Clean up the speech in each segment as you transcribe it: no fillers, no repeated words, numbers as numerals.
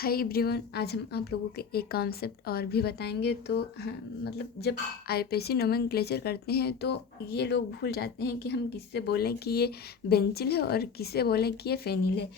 Hi everyone, आज हम आप लोगों के एक कॉन्सेप्ट और भी बताएंगे। तो मतलब जब आईपीसी नोमेनक्लेचर करते हैं तो ये लोग भूल जाते हैं कि हम किससे बोलें कि ये बेंजिल है और किससे बोलें कि ये फेनिल है।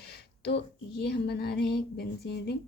तो ये हम बना रहे हैं एक बेंजीन रिंग,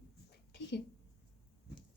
ठीक है।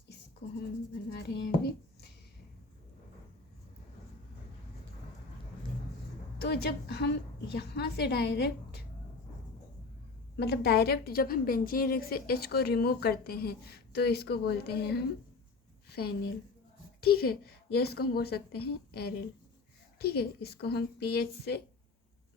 इसको हम बना रहे हैं अभी। तो जब हम यहाँ से डायरेक्ट जब हम बेंजीन रिंग से एच को रिमूव करते हैं तो इसको बोलते हैं हम फेनिल, ठीक है। या इसको हम बोल सकते हैं एरिल, ठीक है। इसको हम पीएच से,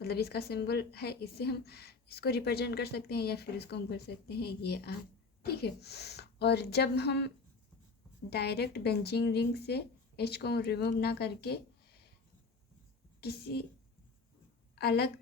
मतलब इसका सिंबल है, इससे हम इसको रिप्रेजेंट कर सकते हैं, या फिर इसको हम बोल सकते हैं ये आर, ठीक है। और जब हम डायरेक्ट बेंजीन रिंग से एच को रिमूव ना करके किसी अलग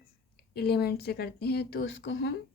एलिमेंट से करते हैं तो उसको हम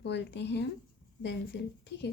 बोलते हैं बेंजिल, ठीक है,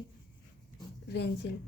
बेंजिल।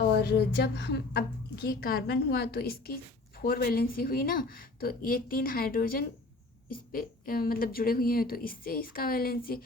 और जब हम अब ये कार्बन हुआ तो इसकी 4 वैलेंसी हुई ना, तो ये 3 हाइड्रोजन इस पे मतलब जुड़े हुए हैं, तो इससे इसका वैलेंसी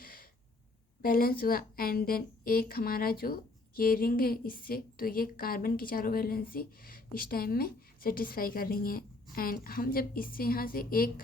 बैलेंस हुआ। एंड देन एक हमारा जो ये रिंग है इससे, तो ये कार्बन की 4 वैलेंसी इस टाइम में सेटिस्फाई कर रही हैं। एंड हम जब इससे यहाँ से एक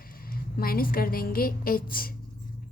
माइनस कर देंगे H,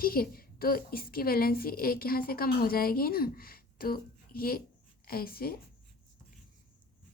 ठीक है, तो इसकी वैलेंसी एक यहाँ से कम हो जाएगी ना, तो ये ऐसे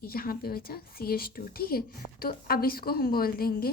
यहाँ पे बचा CH2, ठीक है। तो अब इसको हम बोल देंगे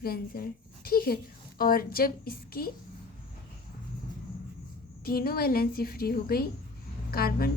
बेंजल, ठीक है। और जब इसकी तीनों वैलेंसी फ्री हो गई, कार्बन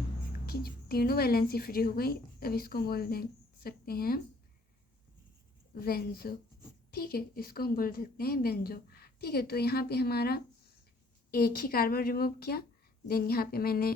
की तीनों वैलेंसी फ्री हो गई, तब इसको बोल दे सकते हैं हम बेंजो, ठीक है। इसको हम बोल सकते हैं बेंजो, ठीक है। तो यहाँ पे हमारा एक ही कार्बन रिमूव किया, देन यहाँ पे मैंने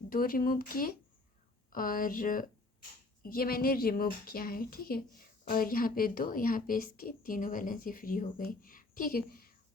2 रिमूव किए और ये मैंने रिमूव किया है, ठीक है। और यहाँ पे 2, यहाँ पे इसकी तीनों वैलेंसी फ्री हो गई, ठीक है।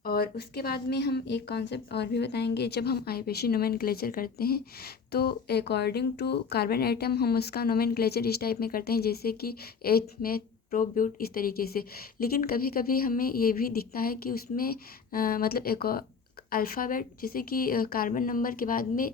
और उसके बाद में हम एक कॉन्सेप्ट और भी बताएंगे। जब हम आईपीसी नोमेनक्लेचर करते हैं तो अकॉर्डिंग टू कार्बन आइटम हम उसका नोमेनक्लेचर इस टाइप में करते हैं, जैसे कि एथ, मेथ, प्रो, ब्यूट, इस तरीके से। लेकिन कभी कभी हमें ये भी दिखता है कि उसमें मतलब एक अल्फ़ाबेट, जैसे कि कार्बन नंबर के बाद में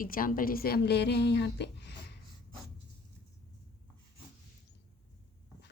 एग्जाम्पल जैसे हम ले रहे हैं यहाँ पे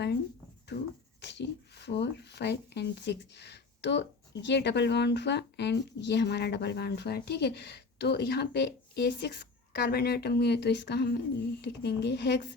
1 2 3 4 5 एंड 6, तो ये डबल बॉन्ड हुआ एंड ये हमारा डबल बॉन्ड हुआ, ठीक है। तो यहाँ पे A6 कार्बन एटम हुई है, तो इसका हम लिख देंगे हेक्स।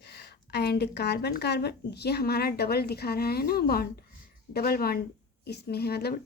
एंड कार्बन कार्बन ये हमारा डबल दिखा रहा है ना, बॉन्ड, डबल बॉन्ड इसमें है, मतलब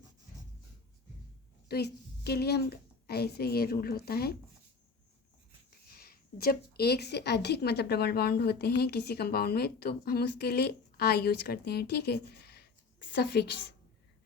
तो इसके लिए हम ऐसे, ये रूल होता है जब एक से अधिक मतलब डबल बॉन्ड होते हैं किसी कंपाउंड में, तो हम उसके लिए आ यूज करते हैं, ठीक है, सफिक्स,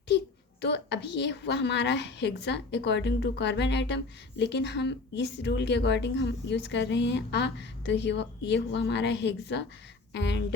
ठीक। तो अभी ये हुआ हमारा hexa according to carbon atom, लेकिन हम इस रूल के अकॉर्डिंग हम यूज कर रहे हैं आ, तो ये हुआ हमारा हेक्सा। एंड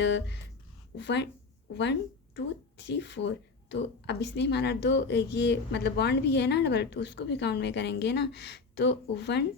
1 2 3 4, तो अब इसमें हमारा 2 ये मतलब बॉन्ड भी है ना डबल, तो उसको भी काउंट में करेंगे ना, तो 1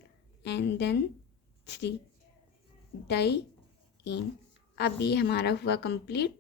एंड देन 3 डाई इन। अब ये हमारा हुआ कंप्लीट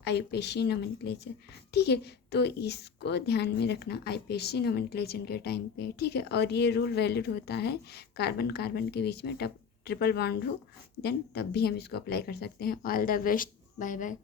आईपीसी नोमेनक्लेचर, ठीक है। तो इसको ध्यान में रखना आईपीसी नोमेनक्लेचर के टाइम पे, ठीक है। और ये रूल वैलिड होता है कार्बन कार्बन के बीच में ट्रिपल बॉन्ड हो, देन तब भी हम इसको अप्लाई कर सकते हैं। All the best, bye bye.